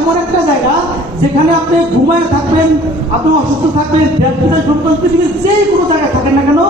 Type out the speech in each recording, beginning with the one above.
এমন একটা জায়গা যেখানে আপনি ঘুমায় থাকবেন, আপনি অসুস্থ থাকবেন, পৃথিবীর যে কোনো জায়গায় থাকেন না কেন,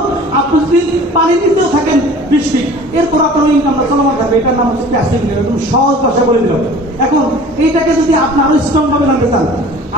আপনি যদি পানি নিতেও থাকেন 20 ফিট, এরপর আপনার ইনকামটা চলমান থাকবে। এটার নাম হচ্ছে প্যাসিভ ইনকাম। একদম সহজ ভাষায় বলে দিলাম। এখন এইটাকে যদি আপনি আরো স্ট্রং ভাবে জানতে চান,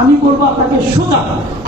আমি বলবো আপনাকে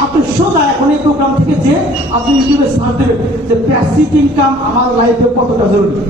আপনি সোজা এখন এই প্রোগ্রাম থেকে যে আপনি ইউটিউবে সার্চ দেবেন যে প্যাসিভ ইনকাম আমার লাইফে কতটা জরুরি।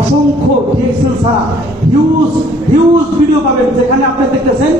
অসংখ্য ডিএক্সএল ছাড়া হিউজ ভিডিও পাবেন, যেখানে আপনি দেখতেছেন,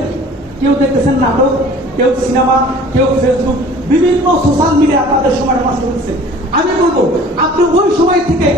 কেউ দেখতেছেন নাটক, কেউ সিনেমা, কেউ ফেসবুক, বিভিন্ন সোশ্যাল মিডিয়া আপনাদের সময় নষ্ট করছে। আমি বলবো আপনি ওই সময় থেকে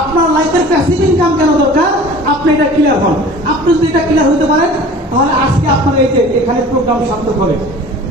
আপনার লাইফের প্যাসিভ ইনকাম কেন দরকার, আপনি এটা ক্লিয়ার হন। আপনি যদি এটা ক্লিয়ার হতে পারেন, তাহলে আজকে আপনার এই যে এখানে প্রোগ্রাম সার্থক হবে।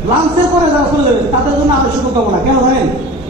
লাঞ্চের পরে যারা চলে যাবেন তাদের জন্য আমি শুভকামনা। কেন জানেন?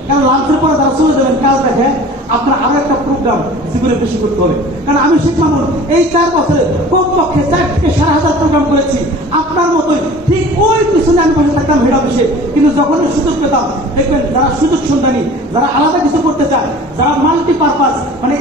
কারণ লাঞ্চের পরে যারা চলে যাবেন কাজ দেখে আপনার আরো একটা প্রোগ্রাম জীবনে বেশি করতে হবে। কারণ আমি শিখ মানুষ এই 4 বছরে কমপক্ষে 4 থেকে 7,500 প্রোগ্রাম করেছি। আপনার মতোই ঠিক ওই পিছনে আমি বসে থাকতাম হেড অফিসে, কিন্তু যখনই সুযোগ পেতাম, দেখবেন যারা সুযোগ সন্ধানী, যারা আলাদা কিছু করতে চায়, যারা মাল্টিপারপাস, মানে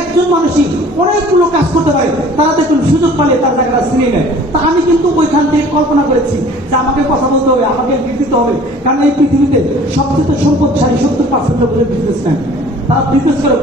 একজন মানুষই অনেকগুলো কাজ করতে পারে, তারা দেখবেন সুযোগ পালে তার জায়গাটা ছিনিয়ে নেয়। তা আমি কিন্তু ওইখান থেকে কল্পনা করেছি যে আমাকে কথা বলতে হবে, আমাকে দিতে হবে। কারণ এই পৃথিবীতে সবচেয়ে সম্পদশালী 70% লোক বিজনেসম্যান, তারা বিজনেস করে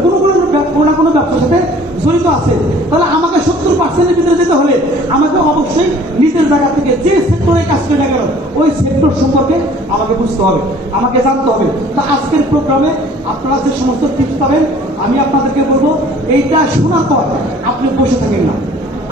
কোনো না কোনো ব্যবসার সাথে জড়িত আছে। তাহলে আমাকে 70%-এর ভিতরে যেতে হলে আমাকে অবশ্যই নিজের জায়গা থেকে যে সেক্টরে কাজ করে না কেন ওই সেক্টর সম্পর্কে আমাকে বুঝতে হবে, আমাকে জানতে হবে। তো আজকের প্রোগ্রামে আপনারা যে সমস্ত টিপস পাবেন, আমি আপনাদেরকে বলবো এইটা শোনার পর আপনি বসে থাকেন না।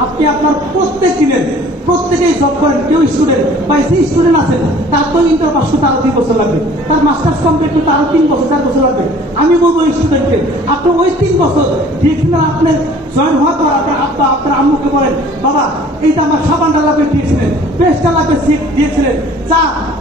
আপনি আপনার প্রত্যেক দিনের প্রত্যেকেই জব করেন, কেউ স্টুডেন্ট বা যে স্টুডেন্ট আছেন তার তো ইন্টার পাস করতে আরো 2 বছর লাগবে, তার মাস্টার্স কমপ্লিট করতে আরো 3 বছর 4 বছর লাগবে। আমি বলবো ওই স্টুডেন্টকে আপনি ওই 3 বছর দিয়েছিলেন, আপনার জয়েন হওয়ার পর আপনার আব্বা আপনার আম্মুকে বলেন, বাবা এইটা আমার সাবানটা লাগবে দিয়েছিলেন, পেস্টটা লাগবে দিয়েছিলেন,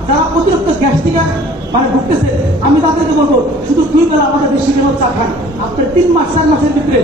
যারা অতিরিক্ত গ্যাস থেকে মানে ঢুকতেছে, আমি তাদেরকে বলবো শুধু 2 বেলা আমাদের বেশি বেলা চা খান, আপনার 3 মাস 4 মাসের ভিতরে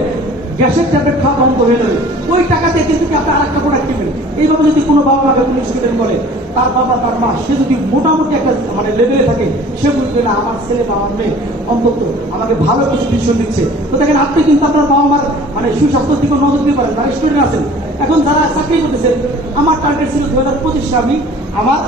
গ্যাসের ট্যাবলেট খাওয়া বন্ধ হয়ে যাবে। ওই টাকা দিয়ে কিন্তু আপনি আর একটা প্রোডাক্ট কিনবেন। এইভাবে যদি কোনো বাবা মাকে কোনো স্টুডেন্ট করে, তার বাবা তার মা সে যদি মোটামুটি একটা মানে লেভেলে থাকে, সে বুঝবে না আমার ছেলে বা আমার মেয়ে অন্তত আমাকে ভালো কিছু ডিসিশন দিচ্ছে। তো দেখেন আপনি কিন্তু আপনার বাবা মার মানে সুস্বাস্থ্যের দিকে নজর দিতে পারেন, যারা স্টুডেন্ট আছেন। এখন যারা চাকরি করতেছেন, আমার টার্গেট ছিল 2025 আমি আমার